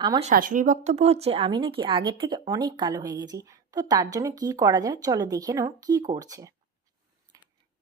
আমার শাশুড়ির বক্তব্য হচ্ছে আমি নাকি আগের থেকে অনেক কালো হয়ে গেছি। তো তার জন্য কি করা যায় চলো দেখে নাও কি করছে।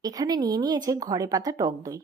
এখানে নিয়ে নিয়েছে ঘরে পাতা টক দই,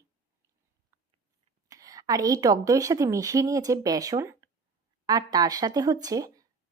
আর এই টক দইয়ের সাথে মিশিয়ে নিয়েছে বেসন, আর তার সাথে হচ্ছে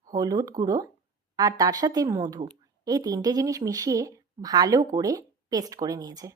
হলুদ গুঁড়ো, আর তার সাথে মধু। এই তিনটে জিনিস মিশিয়ে ভালো করে পেস্ট করে নিয়েছে।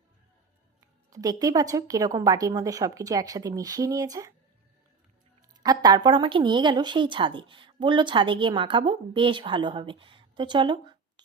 তো দেখতেই পাচ্ছ কীরকম বাটির মধ্যে সব কিছু একসাথে মিশিয়ে নিয়েছে। আর তারপর আমাকে নিয়ে গেল সেই ছাদে, বলল ছাদে গিয়ে মাখাবো, বেশ ভালো হবে। তো চলো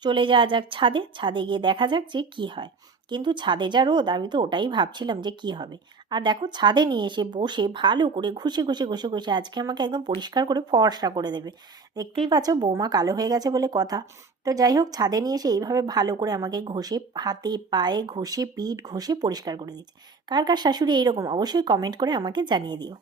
চলে যাওয়া যাক ছাদে, ছাদে গিয়ে দেখা যাক যে কী হয়। কিন্তু ছাদে যা রোদ, আমি তো ওটাই ভাবছিলাম যে কী হবে। আর দেখো ছাদে নিয়ে এসে বসে ভালো করে ঘষে আজকে আমাকে একদম পরিষ্কার করে ফর্সা করে দেবে। দেখতেই পাচ্ছ বৌমা কালো হয়ে গেছে বলে কথা। তো যাই হোক, ছাদে নিয়ে এসে এইভাবে ভালো করে আমাকে ঘষে, হাতে পায়ে ঘষে, পিঠ ঘষে পরিষ্কার করে দিচ্ছে। কার কার শাশুড়ি এইরকম অবশ্যই কমেন্ট করে আমাকে জানিয়ে দিও।